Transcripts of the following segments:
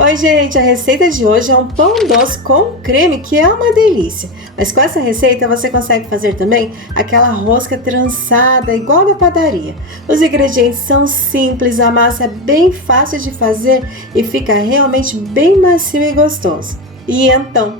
Oi, gente! A receita de hoje é um pão doce com creme, que é uma delícia. Mas com essa receita você consegue fazer também aquela rosca trançada igual da padaria. Os ingredientes são simples, a massa é bem fácil de fazer e fica realmente bem macio e gostoso. E então,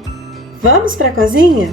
vamos para a cozinha?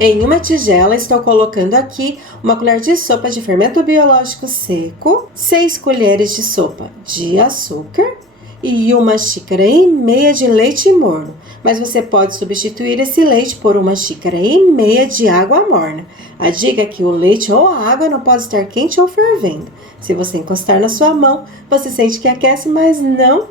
Em uma tigela estou colocando aqui uma colher de sopa de fermento biológico seco, 6 colheres de sopa de açúcar e 1,5 xícaras de leite morno. Mas você pode substituir esse leite por 1,5 xícaras de água morna. A dica é que o leite ou a água não pode estar quente ou fervendo. Se você encostar na sua mão, você sente que aquece, mas não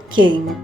queima.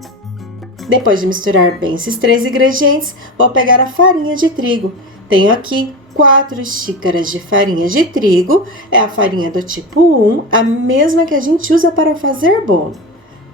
Depois de misturar bem esses 3 ingredientes, vou pegar a farinha de trigo. Tenho aqui 4 xícaras de farinha de trigo, é a farinha do tipo 1, a mesma que a gente usa para fazer bolo.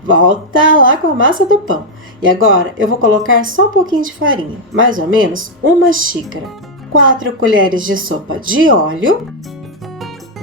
Volta lá com a massa do pão. E agora eu vou colocar só um pouquinho de farinha, mais ou menos 1 xícara. 4 colheres de sopa de óleo,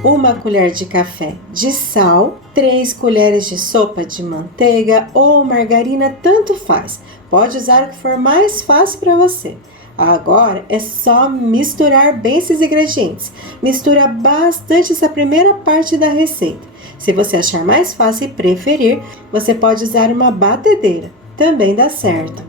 1 colher de café de sal, 3 colheres de sopa de manteiga ou margarina, tanto faz. Pode usar o que for mais fácil para você. Agora é só misturar bem esses ingredientes. Mistura bastante essa primeira parte da receita. Se você achar mais fácil e preferir, você pode usar uma batedeira. Também dá certo.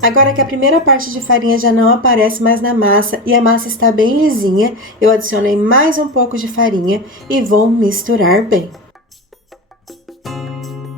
Agora que a primeira parte de farinha já não aparece mais na massa e a massa está bem lisinha, eu adicionei mais um pouco de farinha e vou misturar bem.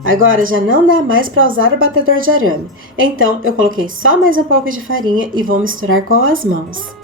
Agora já não dá mais para usar o batedor de arame, então eu coloquei só mais um pouco de farinha e vou misturar com as mãos.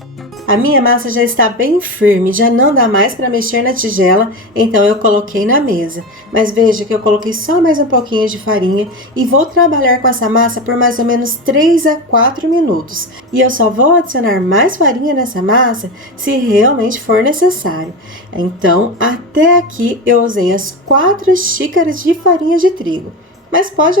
A minha massa já está bem firme, já não dá mais para mexer na tigela, então eu coloquei na mesa. Mas veja que eu coloquei só mais um pouquinho de farinha e vou trabalhar com essa massa por mais ou menos 3 a 4 minutos. E eu só vou adicionar mais farinha nessa massa se realmente for necessário. Então, até aqui eu usei as 4 xícaras de farinha de trigo. Mas pode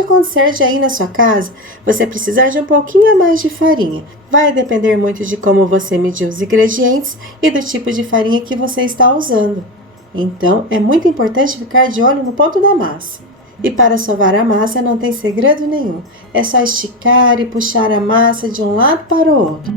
acontecer de aí na sua casa você precisar de um pouquinho a mais de farinha. Vai depender muito de como você mediu os ingredientes e do tipo de farinha que você está usando. Então, é muito importante ficar de olho no ponto da massa. E para sovar a massa não tem segredo nenhum. É só esticar e puxar a massa de um lado para o outro.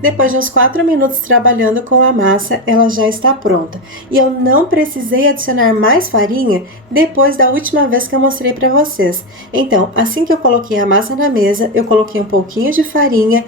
Depois de uns 4 minutos trabalhando com a massa, ela já está pronta. E eu não precisei adicionar mais farinha depois da última vez que eu mostrei para vocês. Então, assim que eu coloquei a massa na mesa, eu coloquei um pouquinho de farinha,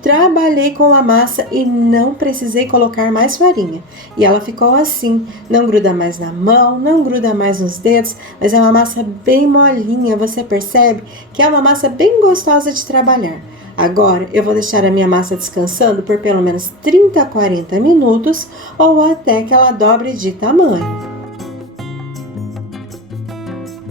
trabalhei com a massa e não precisei colocar mais farinha. E ela ficou assim, não gruda mais na mão, não gruda mais nos dedos, mas é uma massa bem molinha, você percebe que é uma massa bem gostosa de trabalhar. Agora, eu vou deixar a minha massa descansando por pelo menos 30 a 40 minutos ou até que ela dobre de tamanho.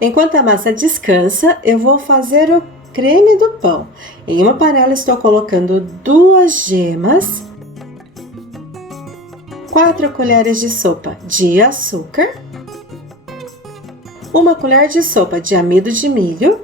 Enquanto a massa descansa, eu vou fazer o creme do pão. Em uma panela estou colocando 2 gemas, 4 colheres de sopa de açúcar, 1 colher de sopa de amido de milho,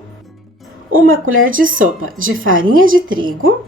1 colher de sopa de farinha de trigo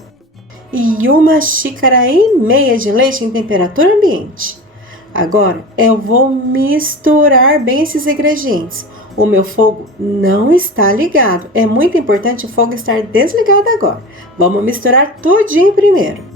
e 1,5 xícaras de leite em temperatura ambiente. Agora eu vou misturar bem esses ingredientes. O meu fogo não está ligado, é muito importante o fogo estar desligado agora. Vamos misturar tudinho primeiro.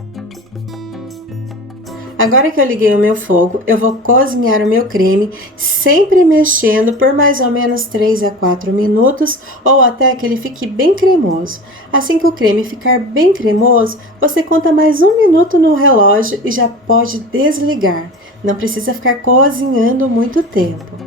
Agora que eu liguei o meu fogo, eu vou cozinhar o meu creme, sempre mexendo por mais ou menos 3 a 4 minutos ou até que ele fique bem cremoso. Assim que o creme ficar bem cremoso, você conta mais 1 minuto no relógio e já pode desligar. Não precisa ficar cozinhando muito tempo.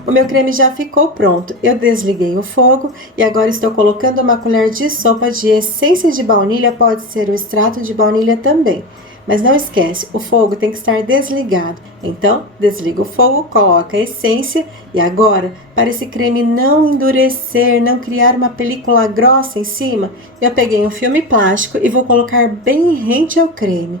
O meu creme já ficou pronto, eu desliguei o fogo e agora estou colocando 1 colher de sopa de essência de baunilha, pode ser o extrato de baunilha também. Mas não esquece, o fogo tem que estar desligado. Então, desliga o fogo, coloca a essência e agora, para esse creme não endurecer, não criar uma película grossa em cima, eu peguei um filme plástico e vou colocar bem rente ao creme,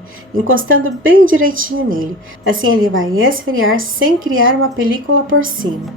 encostando bem direitinho nele. Assim ele vai esfriar sem criar uma película por cima.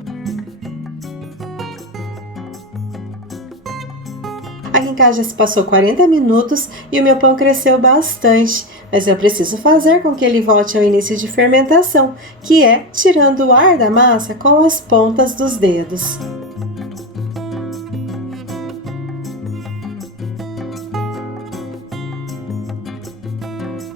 Aqui em casa já se passou 40 minutos e o meu pão cresceu bastante, mas eu preciso fazer com que ele volte ao início de fermentação, que é tirando o ar da massa com as pontas dos dedos.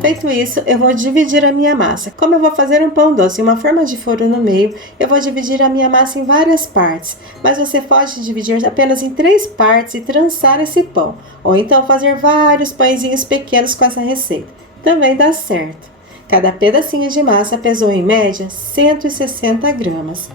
Feito isso, eu vou dividir a minha massa. Como eu vou fazer um pão doce em uma forma de furo no meio, eu vou dividir a minha massa em várias partes. Mas você pode dividir apenas em 3 partes e trançar esse pão. Ou então fazer vários pãezinhos pequenos com essa receita. Também dá certo. Cada pedacinho de massa pesou em média 160 gramas.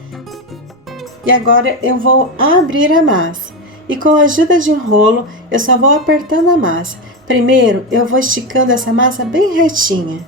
E agora eu vou abrir a massa. E com a ajuda de um rolo, eu só vou apertando a massa. Primeiro, eu vou esticando essa massa bem retinha.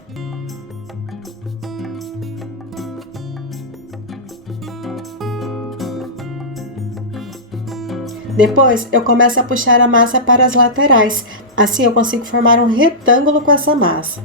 Depois, eu começo a puxar a massa para as laterais. Assim, eu consigo formar um retângulo com essa massa.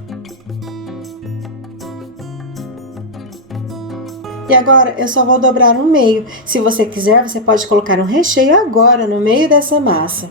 E agora, eu só vou dobrar no meio. Se você quiser, você pode colocar um recheio agora no meio dessa massa.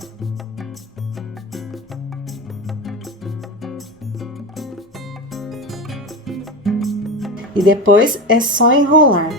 E depois é só enrolar.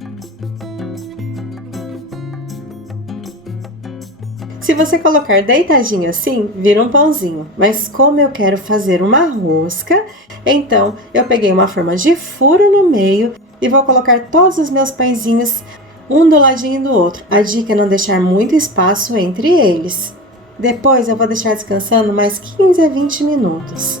Se você colocar deitadinho assim, vira um pãozinho. Mas como eu quero fazer uma rosca, então eu peguei uma forma de furo no meio e vou colocar todos os meus pãezinhos um do ladinho do outro. A dica é não deixar muito espaço entre eles. Depois eu vou deixar descansando mais 15 a 20 minutos.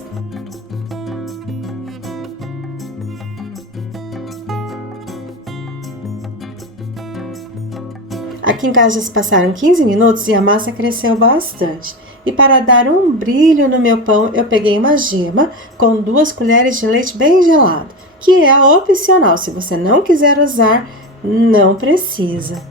Aqui em casa já se passaram 15 minutos e a massa cresceu bastante. E para dar um brilho no meu pão, eu peguei uma gema com 2 colheres de leite bem gelado, que é opcional. Se você não quiser usar, não precisa.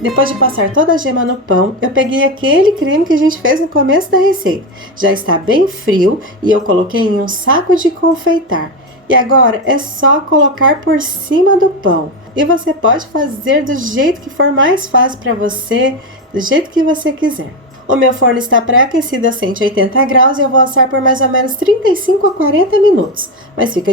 Depois de passar toda a gema no pão, eu peguei aquele creme que a gente fez no começo da receita. Já está bem frio e eu coloquei em um saco de confeitar. E agora é só colocar por cima do pão. E você pode fazer do jeito que for mais fácil para você, do jeito que você quiser. O meu forno está pré-aquecido a 180 graus e eu vou assar por mais ou menos 35 a 40 minutos. Mas fica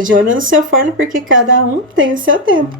de olho no seu forno porque cada um tem o seu tempo.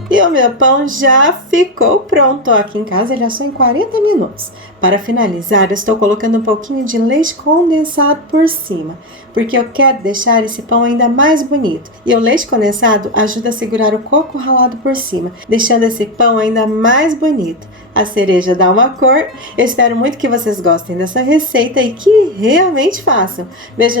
E o meu pão já ficou pronto. Aqui em casa ele assou em 40 minutos. Para finalizar, eu estou colocando um pouquinho de leite condensado por cima, porque eu quero deixar esse pão ainda mais bonito. E o leite condensado ajuda a segurar o coco ralado por cima, deixando esse pão ainda mais bonito. A cereja dá uma cor. Eu espero muito que vocês gostem dessa receita e que realmente façam. Beijo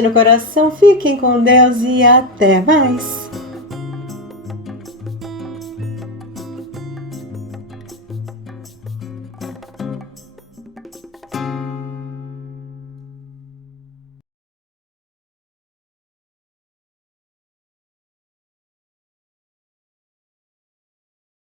no coração, fiquem com Deus e até mais!